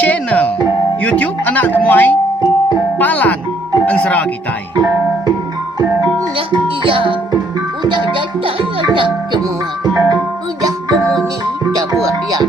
channel YouTube anak temuai Palan Ansra Kitai. Nah, iya, udah datang anak semua. Udah berbunyi sebuah yang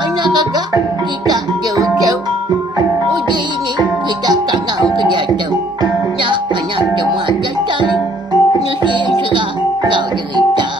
anak agak kita jauh-jauh. Uji ini kita tak tahu kerja jauh. Nah, anak semua datang. Nusi serah kau cerita.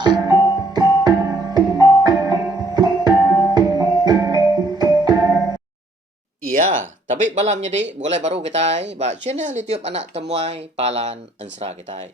Iya, tapi malam jadi boleh baru kita ba channel YouTube anak temuai Palan Ansra kita.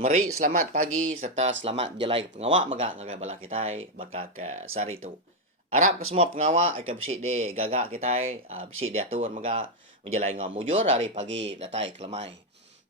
Mari selamat pagi serta selamat jelai ke pengawak magak ngagai bala kita baka ke sari tu. Harap ke semua pengawak akan bersih de gagak kita bersih diatur maga menjelai ngam mujur hari pagi datai kelemai.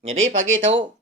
Jadi pagi tu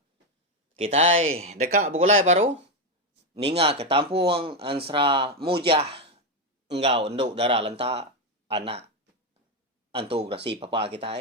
kita dekat boleh baru ninga ke tampung Ansra Mujah engau nduk darah lentak anak antu grasi papa kita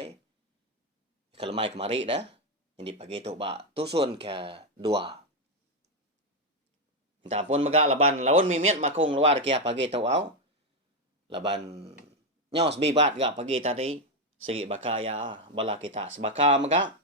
kelemai kemari dah. Jadi pagi tu ba tusun ke dua. Minta pun megak laban lawan mimiat makung luar kia pagi tu au. Laban nyos bibat gak pagi tadi. Segi baka ya bala kita sebaka megak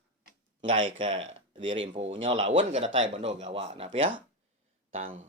ngai ke diri empu nyaw lawan ke datai bando gawa na pia. Tang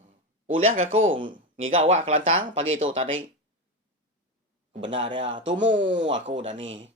uliah ke ku ngiga wa kelantang pagi tu tadi. Benar ya, tumu aku dah ni.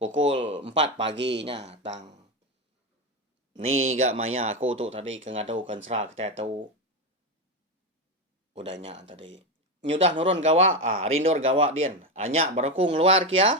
Pukul 4 paginya tang. Ni gak maya aku tu tadi kengadu kensra kita tu. Udahnya tadi. Nyudah nurun gawa, rindur gawa dian. Anyak baru aku ngeluar kia.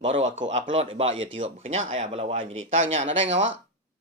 Baru aku upload iba YouTube. Kenya ayah balawai jadi tanya nadai ngawa.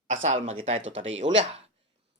Asal mah kita itu tadi. Uliah.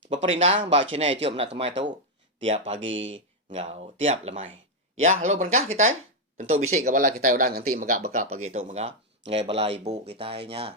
Berperindah ba channel YouTube nak temai tu. Tiap pagi ngau, tiap lemai. Ya, halo berkah kita tentu bisik ke bala kita udah nanti megak bekal pagi tu megak ngai bala ibu kita nya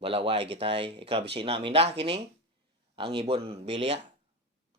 bala wai kita ika bisik nak mindah kini ang ibun bilia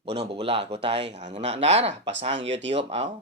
bono bola ko tai ngena darah pasang YouTube au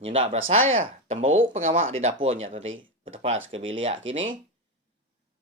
nyunda berasaya tembau pengawak di dapurnya tadi bertepas ke bilia kini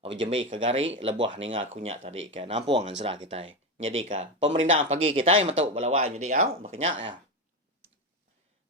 au jembi ke gari lebuh ninga kunya tadi ke nampung ansra kita jadi ka pemerintah pagi kita metu bala wai jadi au makanya ya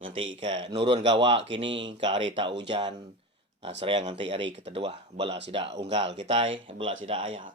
nanti ke nurun gawa kini ke hari tak hujan seraya nanti hari kedua bala sida unggal kita bala sida ayah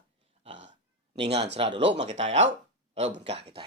ningan serah dulu mak kita au lalu berkah kita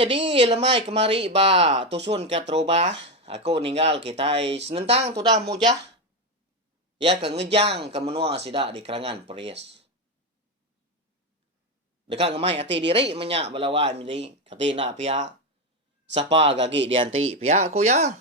jadi lemai kemari ba tusun ke terubah aku ninggal kita senentang tu dah mujah ya ke ngejang ke menua sida di kerangan peris dekat ngemai hati diri menyak balawan jadi katina pihak sapa gagi dianti pihak aku ya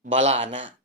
bala anak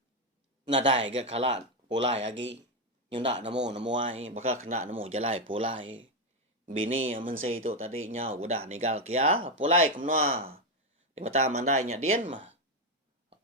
nadai gak kalat pulai lagi nyunda nemu ai bakal kena nemu jalai pulai bini mensei itu tadi nya udah nigal kia pulai kemnua di mata mandai nya dien mah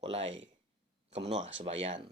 pulai kemnua sebayan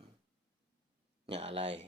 nya alai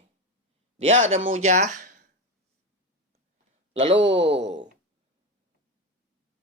dia ada mujah lalu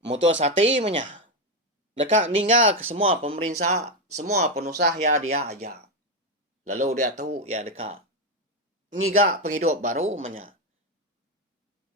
mutus hati menyah dekat ninggal ke semua pemerintah, semua penusah ya dia aja. Lalu dia tahu ya dekat ngiga penghidup baru menya.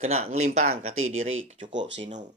Kena ngelimpang kati diri cukup sinu.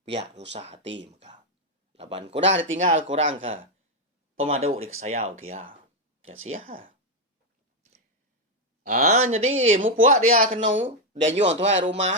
Pihak usah hati maka. Laban kuda ditinggal kurang ke pemadu di kesayau kia. Ya sia. Jadi mupuak dia kena dia nyuang tuai rumah.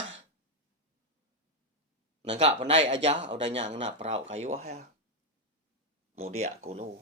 Nangka pandai aja udah nyang na perau kayu ya. Mudia kulo.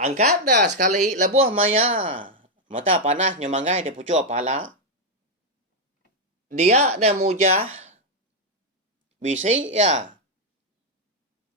Angkat dah sekali lebuh maya. Mata panas nyemangai dia pucuk pala. Dia dah mujah. Bisi ya.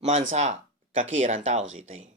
Mansa kaki rantau siti.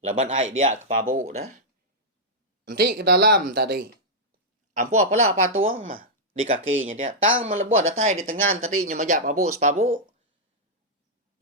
Laban ai dia ke pabu dah. Nanti ke dalam tadi. Ampu apalah apa tuang mah. Di kakinya dia tang melebuh datai di tengah tadi nyemajak pabu sepabu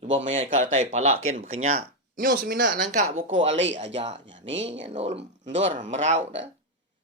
lebuh maya ka datai palakin berkenyak nyu semina nangka buku ali aja nya ni nya ndur merau dah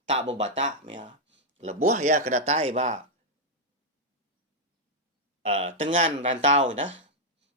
tak berbata ya lebuh ya ke datai ba tengan rantau dah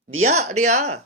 dia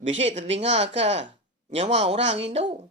bisi terdengar ke nyawa orang Indo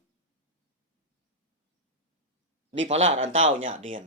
di pala rantau nya dia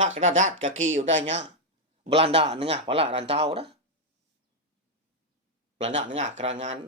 tak kena dat kaki udahnya Belanda nengah pala rantau dah. Belanda nengah kerangan.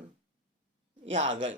Ya agak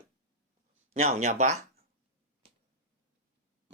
nyau nyabah.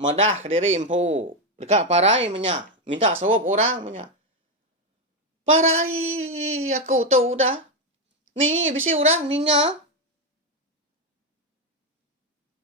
Madah ke diri empu. Dekat parai menya. Minta sawap orang menya. Parai aku tahu dah. Ni bisi orang ninga.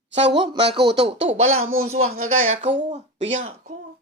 Sawap aku tahu. Tu balah musuh ngagai aku. Biar aku.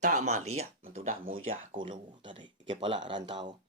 Tak malia. Mentu dah mujah kulu tadi. Kepala rantau.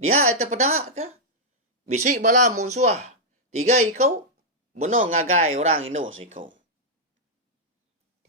Dia itu pedak ke? Bisik bala musuh. 3 ikau. Benar ngagai orang Indo sikau.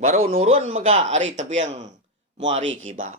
Baru nurun mega ari tepiang muari kiba.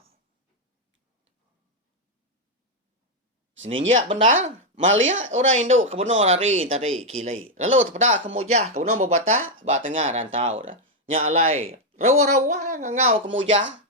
Seninjak benar. Malia orang Indo kebenar hari tadi kilai. Lalu terpedak kemujah. Kebenar berbata. Ba tengah rantau dah. Nyak alai. Rawa-rawa ngau kemujah.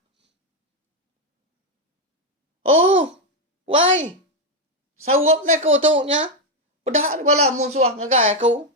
Oh. Why? Sawap na ko tu nya. Pedak bala musuh ngagai aku.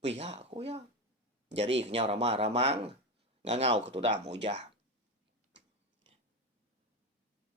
Pihak aku ya. Jadi kenyau ramah-ramang. Ngangau ke tu dah mujah.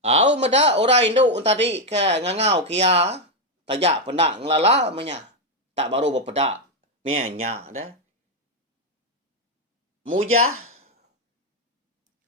Au meda orang Indo tadi ke ngangau kia. Tajak pendak ngelala menya. Tak baru berpedak. Mianya dah. Mujah.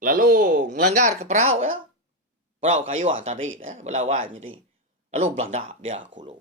Lalu ngelanggar ke perahu ya. Perahu kayu tadi dah. Belawai jadi. Lalu Belanda dia kulu.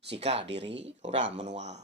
Sika diri orang menua.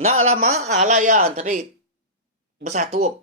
Nak lama alayan tadi bersatu.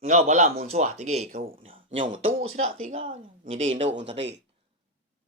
Ngau bala musuh 3 kau. Nyong tu sidak 3. Jadi Indo tadi.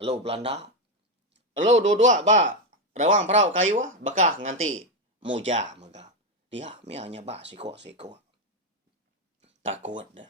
Lalu Belanda. Lalu dua-dua ba. Rawang perahu kayu bakah nganti mujah mega. Dia mianya ba siko. Takut dah.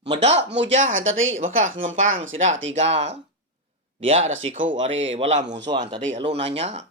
Medak mujah tadi bakal ngempang sidak 3. Dia ada siku ari bala musuhan tadi lalu nanya.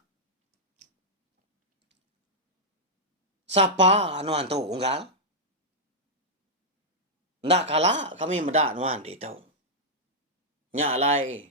Siapa anuan tu unggal? Ndak kala kami medak nuan di tahu. Nya lai.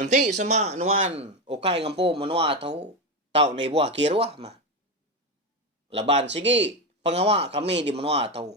Nanti sama nuan ukai ngampu menua tahu. Tahu ni buah kiruah mah. Laban sigi pengawak kami di menua tahu.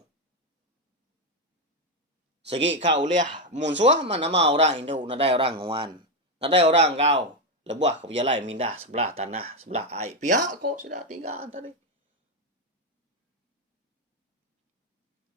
Segi kau liah musuh mana ma orang Indo nadai orang nguan. Nadai orang kau lebuah ke jalan mindah sebelah tanah, sebelah air. Pihak kau sudah tinggal tadi.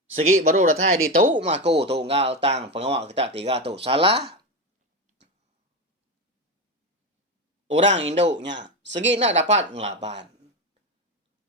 Segi baru datang di tu maku tu ngal tang pengawal kita 3 tu salah. Orang Indo nya segi nak dapat ngelaban.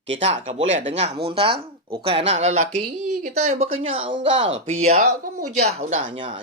Kita tak boleh dengar muntang. Ukai anak lelaki kita yang berkenyak unggal. Pia kamu jah udahnya.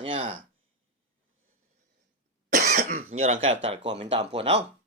Nyerang kata kau minta ampun tau.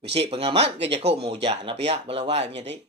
Bisik pengamat ke jakuk mujah na pihak belawai menjadi.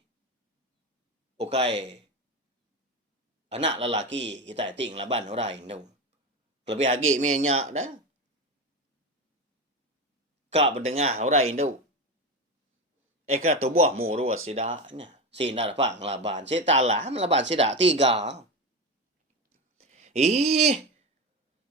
Ukai anak lelaki kita ting laban orang Indo. Lebih lagi minyak dah. Kak berdengar orang Indo. Eka tubuh muru sidaknya. Sina dapat ngelaban. Si talah melaban sidak 3.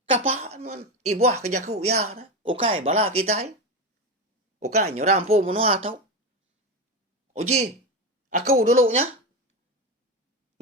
Kapan man? Ibuah kejaku ya. Ukai bala kita. Ukai nyorampu menua tau. Uji. Aku dulunya.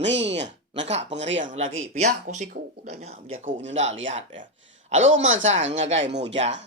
Ni. Nakak pengeriang lagi. Pihak ko siku. Udahnya. Jaku nyunda lihat ya. Alo man sa ngagai mujah.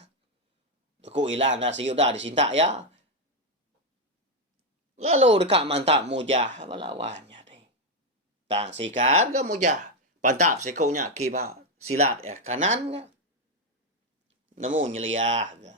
Aku ilang na siyo dah disinta ya. Lalu dekat mantap mujah balawannya deh. Tang sikar ke mujah. Pantap sikunya kiba silat ya kanan ke. Nemu nyeliah ke.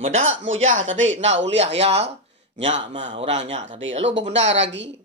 Medak mujah tadi nak uliah ya. Nyak mah orang nyak tadi. Lalu berbenda lagi.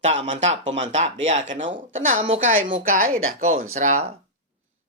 Tak mantap pemantap dia kena. Tenang mukai dah kon serah.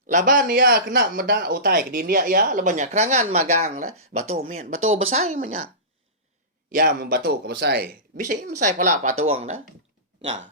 Laban ya kena medak utai ke dindia ya lebannya kerangan magang lah batu besai menya ya membatu ke besai bisa mesai pala patuang dah nah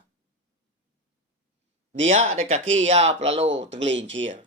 dia ada kaki ya lalu tergelincir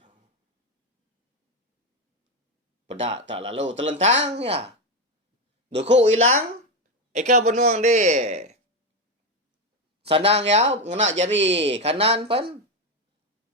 pedak tak lalu terlentang ya duku hilang eka benuang de sandang ya ngena jari kanan pan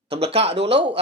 terbekak dulu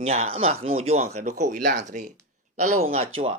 Nya mah ngujung ke duku hilang tadi. Lalu ngacua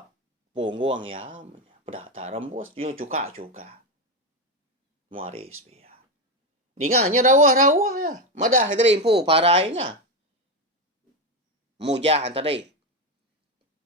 punggung ya. Pedak tak rembus. Yung cuka. Muaris biya. Dengarnya rawah-rawah ya. Madah dari impu parainya. Mujah tadi.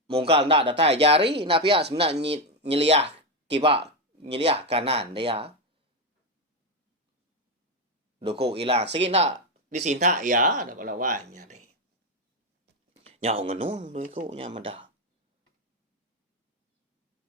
Mungkal nak datai jari, nak pihak sebenarnya nyeliah kibak, nyeliah kanan dia. Doko hilang. Sikit nak disinta ya, ada balawanya ni. Nyau ngenung doko nya madah.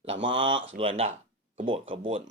Lama seduan dah. Kebut.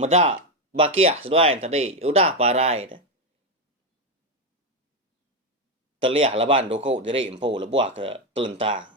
Madah bakiah seduan tadi. Udah parai dah. Terliah laban doko diri empu lebuah ke telentang.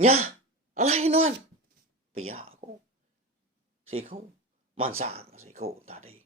Nyah, alai nuan. Pia aku. Siku mansang siku tadi.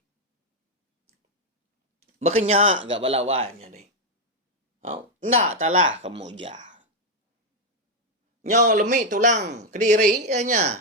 Berkenyak gak balawanya ni. Oh, nak talah kamu jah. Nyo lemik tulang kediri nya.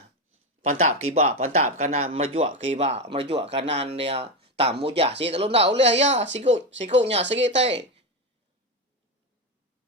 Pantap kiba, pantap kanan merjuak kiba, merjuak kanan dia. Tamu jah si telung dak oleh ya, sikutnya sikit teh.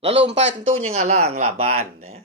Lalu empai tentunya ngalang laban ya.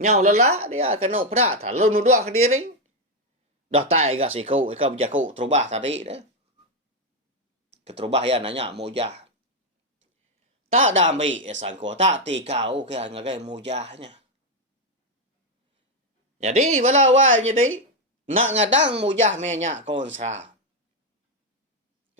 Nyau lelah dia kena perak lalu nuduk ke diri. Dah tai gak sikut, ika berjaku terubah tadi dah. Keterubah ya nanya mujah. Tak damai sangko, tak tikau ke ngagai mujahnya. Jadi bala wai jadi nak ngadang mujah menyak konsa.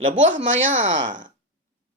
Lebuah maya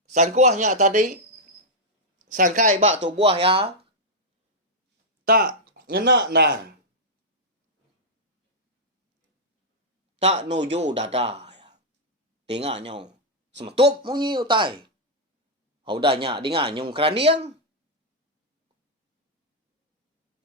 sangkuahnya tadi sangkai bak tu buah ya. Tak ngena nah. Tak nuju dada. Tengahnya semetup munyi utai. Udahnya dengar nyung keraniang.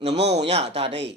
Nemunya tadi.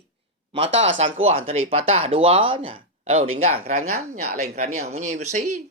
Mata sangkuah tadi patah duanya. Lalu dengar kerangannya lain keraniang munyi besi.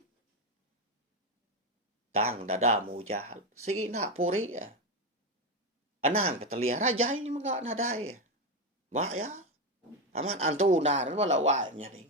Tang dada mujah. Sigi nak puri ya. Anang ketelia raja ini megak nadai. Mak ya. Aman antu dah wala wainya ni.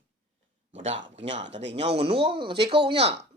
Mudah punya tadi nyau ngenuang sikunya.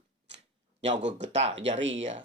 Nyau getar jari ya.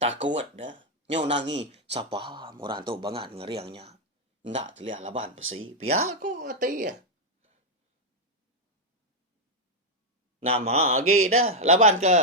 Takut dah. Nyau nangi. Siapa orang tu banget ngeriangnya. Ndak terlihat laban besi. Biar aku hati ya. Nama lagi dah. Laban ke.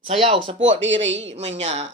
Sayau seput diri menyak.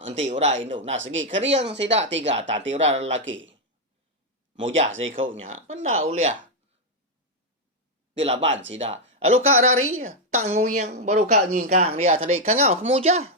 Nanti orang itu. Nah segi keriang sidak tiga. Nanti orang lelaki. Mujah sikunya. Ndak uliah. Di laban sidak. Lalu kak dari. Tak nguyang. Baru kak ngingkang dia tadi. Kangau kemujah.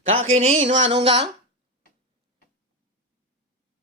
Kak kini nuan unggal.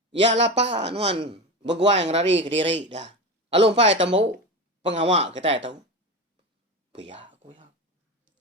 Ya lapa nuan. Beguang rari ke diri dah. Lalu empai temu. Pengawak kita tahu. Pia aku ya.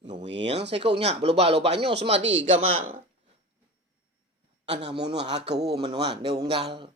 Nguyang sikunya. Berubah-ubahnya semadi gamal. Anamu nuan aku menuan. Dia unggal.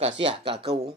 Kasiah ke aku.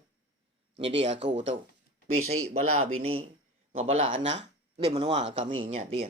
Jadi aku tahu. Bisi bala bini. Ngabala anak. Dia menua kami nya dia.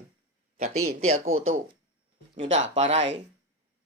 Kati nanti aku tu. Nyudah parai.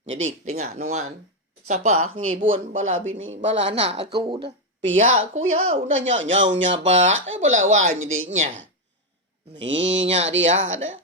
Jadi dengar nuan. Siapa ngibun bala bini. Bala anak aku dah. Pihak aku ya. Udah nyau nyabat. Bala wan jadinya. Ni nya dia dah.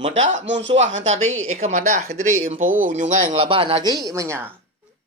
Medak munsuah tadi. Eka madah kediri empu. Nyungai ngelaban lagi. Menya.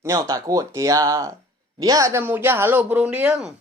Nyau takut kia. Dia ada mujah halo berundiang.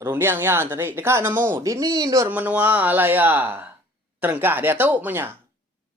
Rundiang ya tadi. Dekat nemu. Dini dur menua alaya. Terengkah dia tahu menya.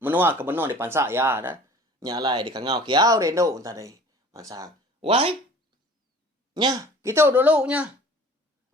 Menua ke benua di pansak ya. Dah. Nyalai di kangau kiau rendo tadi. Mansang. Wai. Nya. Kita dulu nya.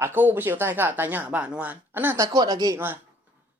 Aku besi utai kak tanya ba nuan. Anak takut lagi nuan.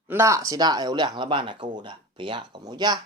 Ndak sidak ya uliang laban aku dah. Pihak kamu jah.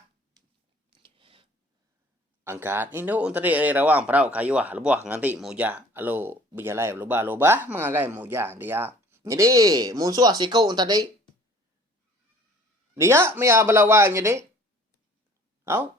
Angkat induk tadi rawang perau kayu lebuah nganti mujah. Lalu berjalai lubah mengagai mujah dia. Jadi musuh siku tadi. Dia mia belawan jadi. Au.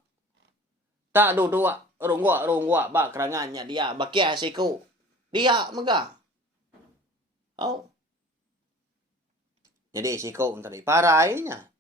Tak dua runggua bak kerangannya dia bakia siku. Dia megah. Au. Jadi siku tadi parainya.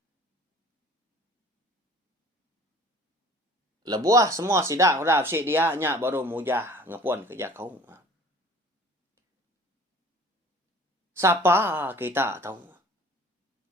Lebuah semua sidak urap si dia nya baru mujah ngepun ke jakau. Siapa kita tahu.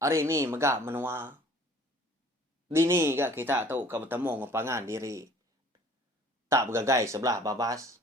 Hari ini megak menua. Dini gak kita tahu ke bertemu ngepangan diri. tak bergagai sebelah babas.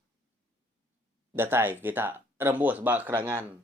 Datai kita rembus bak kerangan.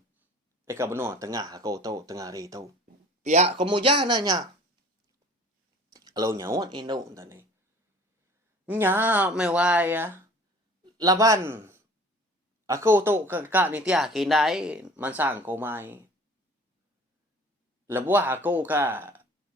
Eka benua tengah aku tahu tengah hari tahu. Ya, kemudian nanya. Kalau nyawat Indo tadi. Nya mewah ya. Laban. Aku tahu kak ni tiah kindai mansang komai. Lebuah aku ka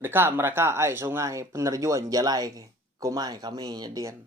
dekat mereka ai sungai penerjuan jalai komai kami nyedian.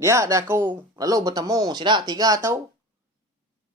Dia ada aku lalu bertemu sida 3 tahu.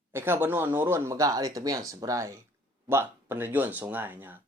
Eka benua nurun megak di tepian seberai. Bak penerjuan sungainya.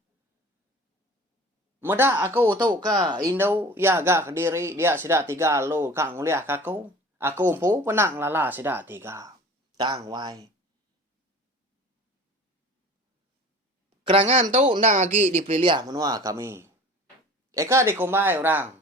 Meda aku tahu ka Indo ya gak Kediri dia sida 3 lo kang nguliah kaku. Aku umpu penang lala sida 3. Tang wai. Kerangan tu nang lagi dipilih menua kami. Eka dikombai orang.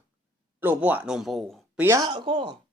Lo buat numpu. Pihak ko.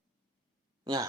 Nya.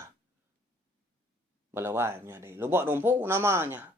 Balawai punya di. Lo buat numpu namanya.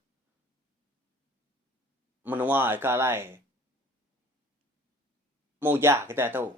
Menua eka lai. Mujah kita tu.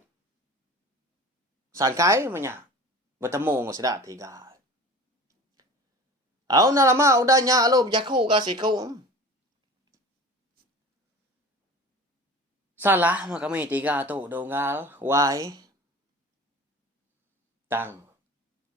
Sangkai punya. Bertemu sida 3. Au na lama udah nya lo berjaku kasih kau. Salah mà kami 3 tu dongal wai. Tang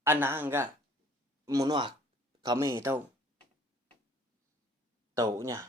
anang ga menua kami tahu. Taunya.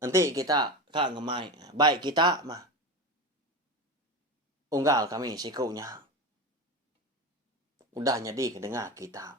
Nanti kita ka ngemai. Baik kita mah. Unggal kami sikunya. Udah jadi kedengar kita.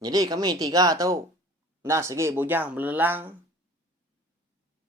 Jadi kami 3 tahu. Nah segi bujang belelang.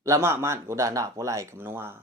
Lama man udah nak pulai ke menua.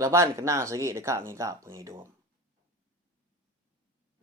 Laban kena segi dekat ngikap penghidup.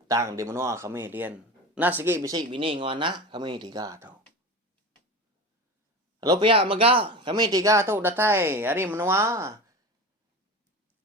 Tang di menua kami dian. Nah segi bisik bini ngwana kami 3 tahu. Lalu pihak mega kami 3 tahu datai hari menua.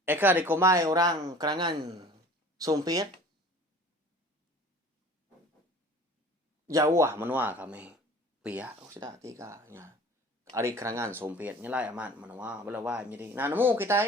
Eka dikomai orang kerangan sumpit. Jauh menua kami. Pihak sudah 3 nya. Ari kerangan sumpit nyelai aman menua belawa jadi. Nah nemu kita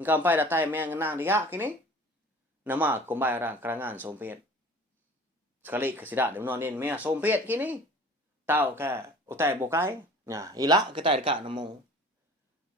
engkau sampai datai yang ngenang dia kini. Nama kombai orang kerangan sumpit. Sekali kesidak di menua ni mea sumpit kini. Tahu ke utai bukai. Nya ila kita dekat nemu.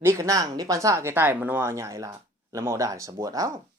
Dikenang di pansa kita menua nya ila. Lama dah disebut tau.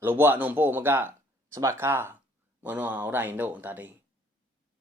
Lu buat numpu mega sebaka menua orang Indo tadi.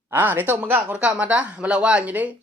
Dia tu mega korka madah melawan jadi.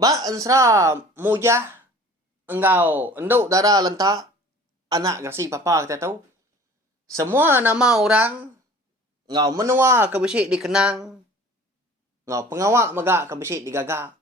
Ba ensra mujah engkau enduk darah lentak anak kasih papa kita tahu. Semua nama orang ngau menua kebesik dikenang. Ngau pengawak megak kebesik digagak.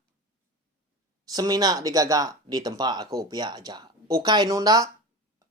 Semina digagak di tempat aku pihak aja. Ukai nunda,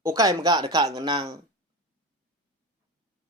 ukai megak dekat ngenang.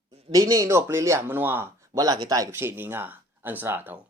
Dini do peliliah menua bala kita kebesik ninga ensra tahu.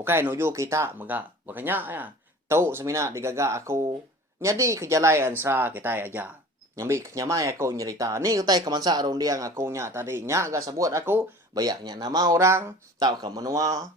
Ukai nuju kita megak. Makanya ya. Tahu semina digagak aku. Jadi kejalaian sera kita aja. Nyambi kenyamai aku nyerita. Ni utai kemansa arun dia aku nya tadi. Nya agak sebut aku. Bayaknya nama orang. Tahu ke menua.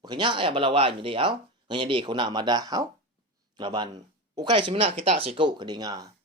Makanya ya balawan jadi au. Jadi aku nak madah au. Laban. Ukai semina kita siku kedinga.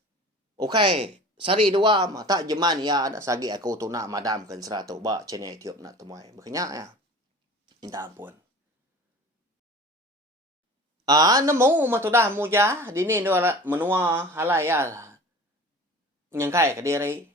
Ukai sari 2 mah tak jeman ya ada sagi aku tu nak madam kan sera tu ba cene tiup nak temuai. Makanya ya. Minta ampun. Nemu matudah muja dini dua menua halaya nyangkai Kediri.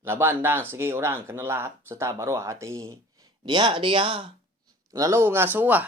Laban dan segi orang kenelap serta baru hati. Dia lalu ngasuah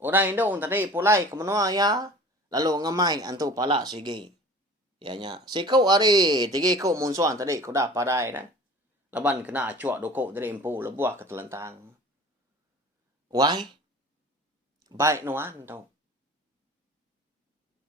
orang Indo tadi pulai ke menua ya lalu ngemai antu pala segi. Ya nya sikau ari tigi ko munsuan tadi ko dah padai dah. Laban kena cuak dokok dari empu lebuah ke telentang. Why? Baik nuan tau.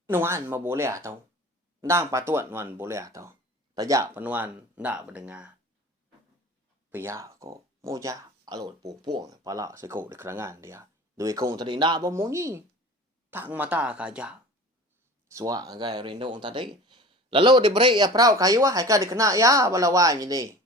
Nuan ma boleh tau. Dang patuat nuan boleh tau. Tajak penuan ndak berdengar. Pihak ko moja alot pupuang pala seko di kerangan dia. Dui kong tadi ndak bemunyi. Tak mata kaja. Suak gai rindo tadi. Lalu diberi ya perau kayu ka dikena ya balawan jadi.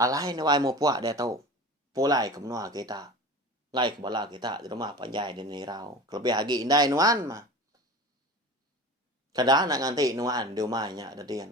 Alai nawai mo puak dia tau. Polai ke menua kita. Ngai kebala kita di rumah panjai di nirau. Kelebih lagi indai nuan mah. Kadang nak nganti nuan di rumahnya ada dian.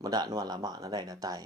Mendak nuan lama nadai datai.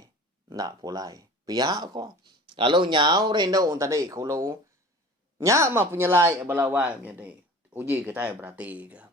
Ndak pulai. Pihak ko. Kalau nyau rendo tadi kalau nyak mah punya lai balawai jadi. Uji kita berarti ke.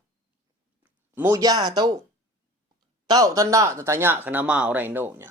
Mujah tahu tanda tanya kenapa orang Indo nya.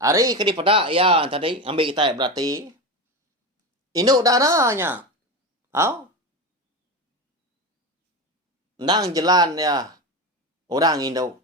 Hari ke di pada ya tadi ambil kita berarti Indo darahnya. Au? Nang jalan ya orang Indo.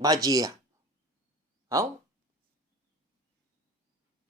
Bajia. Au?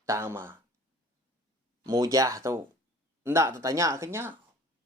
Tama. Mujah tu. Ndak tanya ke nya.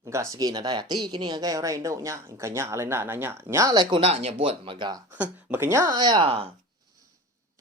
Enggak segi na daya ti kini agai orang Indo nya. Engka nya alai nak nanya. Nya lai ku nak nyebut maga. Makanya ya.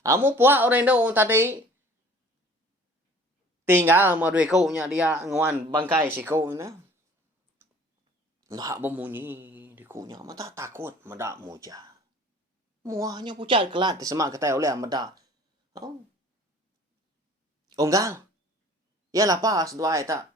Amu puak orang Indo tadi tinggal sama dua kaunya dia nguan bangkai si kau na. Ndak bemunyi di kunya mata takut mendak muja. Muahnya pucat kelat semak kata oleh mendak. Oh. Onggal. Ya lapas dua tak.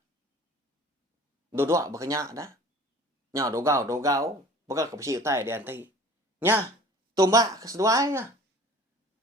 Dua berkenyak dah. Nya dogau. Bakal kepsi utai dia nanti. Nya tombak keseduanya.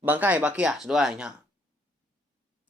Bangkai bakiah seduanya.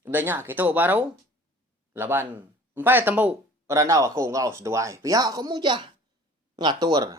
Udahnya kita baru laban empai tembu ranau aku ngau seduai. Pihak kamu jah ngatur.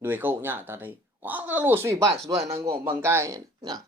Dua kau nya tadi. Wah lu sui bat seduai nanggo bangkai nya.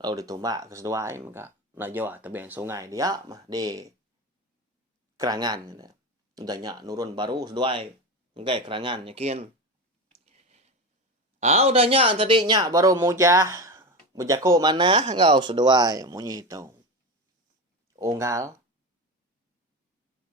Lalu ditombak ke seduai maka na jawa tebian sungai dia mah di kerangan. Udahnya nurun baru seduai. Engkai kerangan yakin. Udahnya tadi nya baru mujah. Bejako mana engkau seduai munyi tau. Onggal.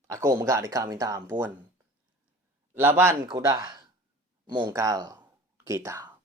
Aku megak dika minta ampun. Laban ku dah mongkal kita.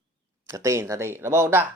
Ketin tadi. Laban dah.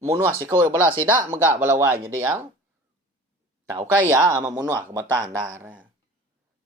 Munuah si kau bala sidak megak balawai jadi au. Tahu kaya ama munuah kebatan dar.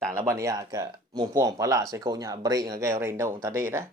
Tak laban ya ke mumpung pala si kau nya beri ngagai rendo tadi dah.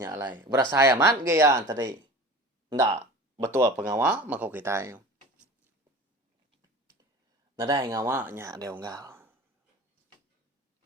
Nya lai. Berasa amat gaya tadi. Ndak betul pengawal maka kita. Nadai ngawaknya dia onggal.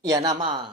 Ya nama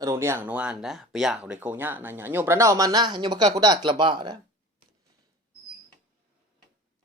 Rodiang nuan dah. Pihak udah kau nya nanya. Nyo berandau mana? Nyo bakal kuda telebak dah.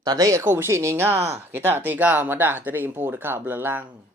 Tadi aku besi ninga. Kita tiga madah dari impu dekat belelang.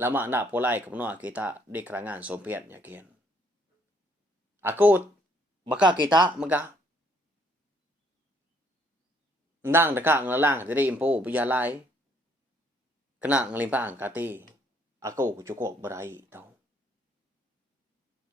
Lama nak pulai ke menua kita di kerangan Soviet yakin. Aku bakal kita megah. Nang dekat ngelelang jadi impu berjalai. Kena ngelimpang kati. Aku cukup berai tau.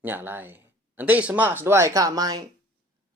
Nyalai. Nanti semak seduai kak mai.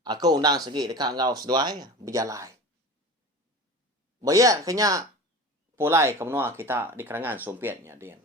Aku undang segi dekat ngau seduai berjalai. Bayar kenya pulai ke menua kita di kerangan Sovietnya dia.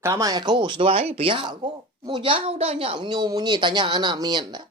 Kak mai aku seduai pihak aku. Mujah udah nyak munyi tanya anak miet dah.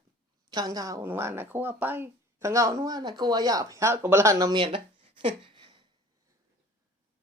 Kak ngau nuan aku apai. Kak ngau nuan aku ayak pihak kebelan miet dah.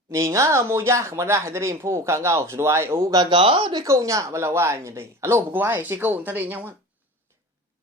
Ninga mujah kemadah dari impu kak ngau seduai. Gagal dia kau nyak balawai jadi. Alo berguai si kau tadi nyawan.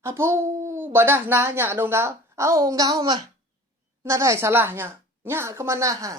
Apa badah nanya dong kau. Ngau mah. Nadai salahnya. Nyak kemana ha?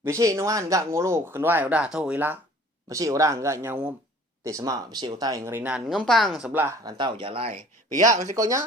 Bisi nuan gak ngulu kenuai udah tahu ilah. Bisi orang gak nyawum. Semak bisi utai ngerinan ngempang sebelah rantau jalai. Pihak masih kau nya.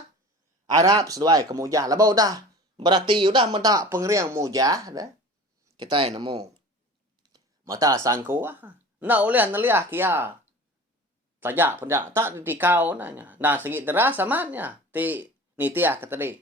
Arab seduai ke mujah. Labau dah. Berarti udah mendak pengeriang mujah dah. Kita yang nemu. Mata sangku lah. Nak oleh neliah kia. Tajak pendak. Tak di kau nanya. Nah segi deras amatnya. Ni tiah kata di.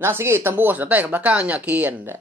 Nah segi tembus. Datai ke belakangnya kian dah.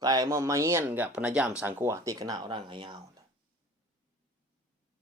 Kayak memain gak penajam sangku lah. Ti kena orang ayau.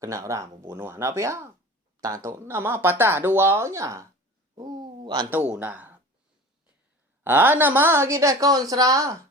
Kena orang membunuh. Nah apa ya? Tantu. Nama patah duanya. Antu nah. Nama kita konsra.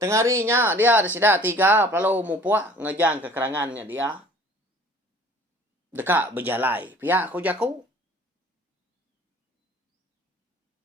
Tengah harinya dia ada sidak tiga. Lalu mupuak ngejang kekerangannya dia. Dekat berjalai. Pihak kau jaku.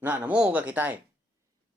Nah namu ke kita.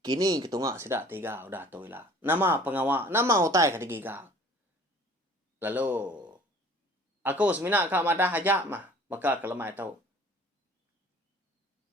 Kini ketungak sidak tiga. Udah tahu lah. Nama pengawal. Nama utai ketiga. Lalu. Aku semina kak madah hajak mah. Bakal kelemai tahu.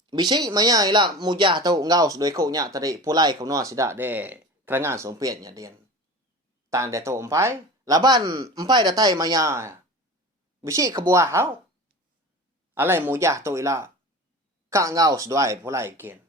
Bisi maya ilah mujah tahu. Engkau sedoi kau nyak tadi. Pulai kau nuah sidak deh. Kerangan Sovietnya dia. Tan dia tahu empai. Laban empai datai maya. Bisi kebuah hau. Alai mujah tu ilah. kak ngau seduai pulai kian.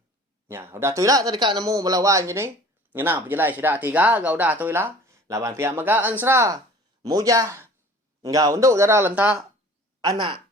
Ya, udah tu lah tadi kak nemu belawai jadi. Ngena penjelai sidak tiga ga udah tu lah. Laban pihak magaan sera. Mujah ngau nduk dara lentak anak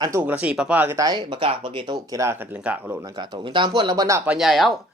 antu grasi papa kita bakah bagi tu kira kat lengkak kalau nangka tu. Minta ampun laban nak panjai au.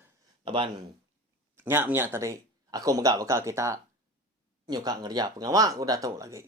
Laban nyak tadi aku megak bakal kita nyuka ngerja pengawak udah tahu lagi.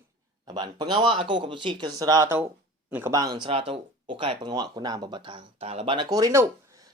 Laban pengawak aku kepusi ke sera tahu ni kebang sera tahu ukai pengawak ku na babatang. Ta laban aku rindu.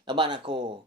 Laban aku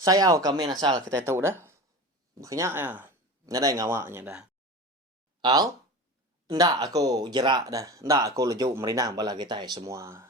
sayau kami asal kita tahu dah. Makanya ya nadai ngawaknya dah. Au ndak aku jerak dah. Ndak aku lejuk merinang bala kita semua.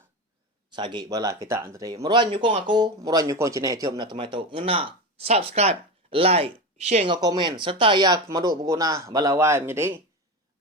Sagi bala kita antri. Meruan nyukong aku, meruan nyukong channel YouTube na temai tu. Ngena subscribe, like, share ngau komen serta ya maduk berguna bala wai menjadi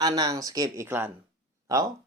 anang skip iklan. Au?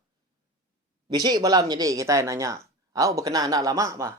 Bisi bala menjadi kita nanya. Au berkenan nak lama mah.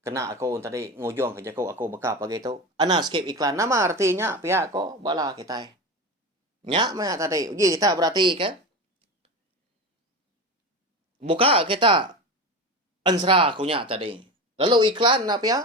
Kena aku tadi ngujung kerja aku bekap pagi tu. Anang skip iklan nama artinya pihak ko bala kita. Nyak mah tadi. Uji kita berarti kan? Buka kita ansra kunya tadi. Lalu iklan apa ya?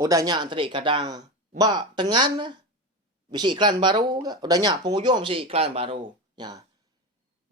Udah nyak tadi kadang ba tengan bisi iklan baru ke? Udah nyak penghujung bisi iklan baru. Ya.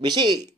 Bisi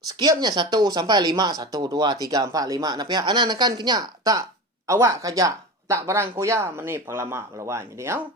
skipnya 1 sampai 5, 1 2 3 4 5 napa ya? Ana nekan kenya tak awak kaja tak barang koya meni pelama melawan. Jadi au.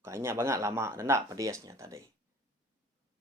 Kayaknya banget lama dan tak pediasnya tadi.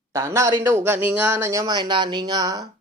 Tak nak rindu kan ninga nak nyamai na ninga.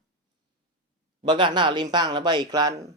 Bagah na limpang labai iklan.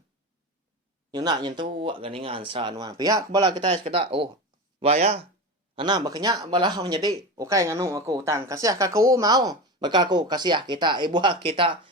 Yung nak nyentu kan ninga ansra nuan. Pihak bala kita sekedak oh. Waya. Ana bakanya bala menjadi okay nganu aku tang kasih kaku mau. Baka aku kasih kita ibu kita.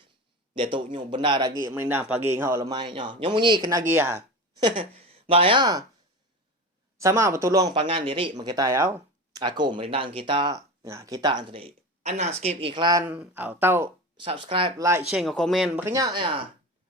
Dia tu nyu benda lagi menindang pagi ngau lemai nyo. Nyo munyi kena gia. Baya. Sama bertolong pangan diri kita ya. Aku menindang kita. Nah, kita tadi. Ana skip iklan atau subscribe, like, share, komen makanya ya.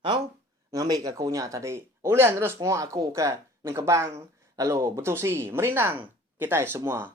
Au ngambil aku nya tadi. Ulian terus pengok aku ke nang kebang lalu bertusi merindang kita semua.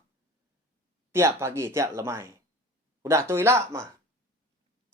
Tiap pagi, tiap lemai. Udah tu ilak mah.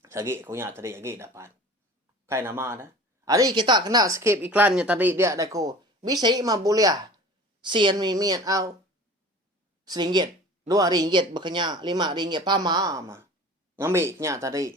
Sagi aku nya tadi lagi dapat. Kai nama dah. Hari kita kena skip iklannya tadi dia ada ko. Bisa mah boleh. Sian mimian au. RM1, RM2 bekenya RM5 pama mah. Ngambilnya tadi.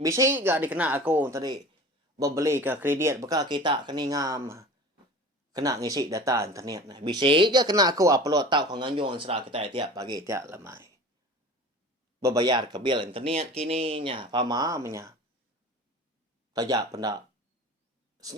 Bisa gak dikena aku tadi. Beli ke kredit bekal kita keningam. Kena ngisi data internet. Bisa je kena aku upload tahu penganjung serah kita tiap pagi tiap lemai. Berbayar ke bil internet kini nya pama nya. Tajak pendak.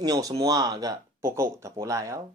Nyo semua agak pokok tak pulai au.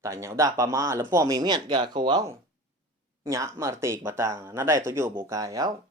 Tanya udah pama lempong mimiat ke aku au. Nyak martik batang. Nadai tujuh bukai au.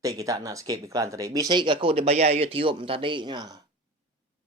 Tadi kita nak skip iklan tadi. Bisa ke aku dibayar YouTube tadi nya.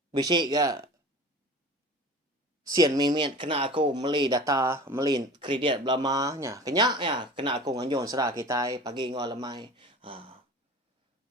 Bisa ke sian mimiat kena aku beli data, beli kredit belama nya. Kenyak ya kena aku nganjung serah kita pagi ngau lemai.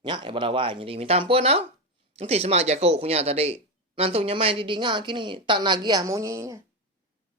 Nyak ya berawai jadi minta ampun au. Nanti sama aja aku punya tadi. Nantunya main di dinga kini tak nagiah munyi.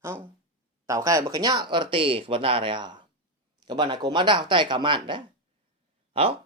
Au. Tahu kai berkenyak erti benar ya. Keban aku madah tai kamat dah. Au.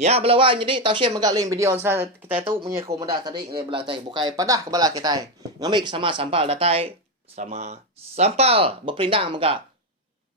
Ya belawai jadi tahu share megak link video kita tu punya komentar tadi ngai belatai bukai padah ke bala kita. Ngambil sama sampal datai sama sampal berperindang megak.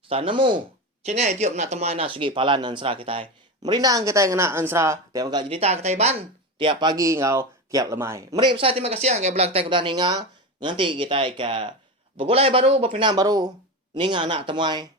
Sa nemu channel YouTube nak temuan nak segi palan ansra kita. Merindang kita ngena ansra tiap megak jadi tak kita ban tiap pagi ngau tiap lemai. Mari besar terima kasih ngai belak tai kuda ninga. Nanti kita ke bergulai baru berpindah baru ninga nak temuai.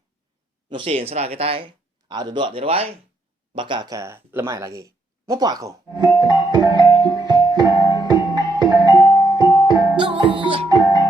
Nusin ansra kita. Ada dua di ruai. Bakal ke lemai lagi. Mau apa aku?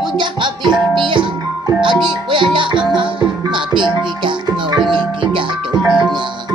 Udah habis dia. Adik waya ama mati kita ngau ni kita tu ingat.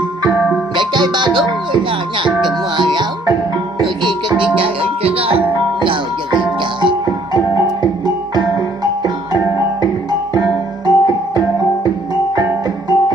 Jai baru nak semua ya.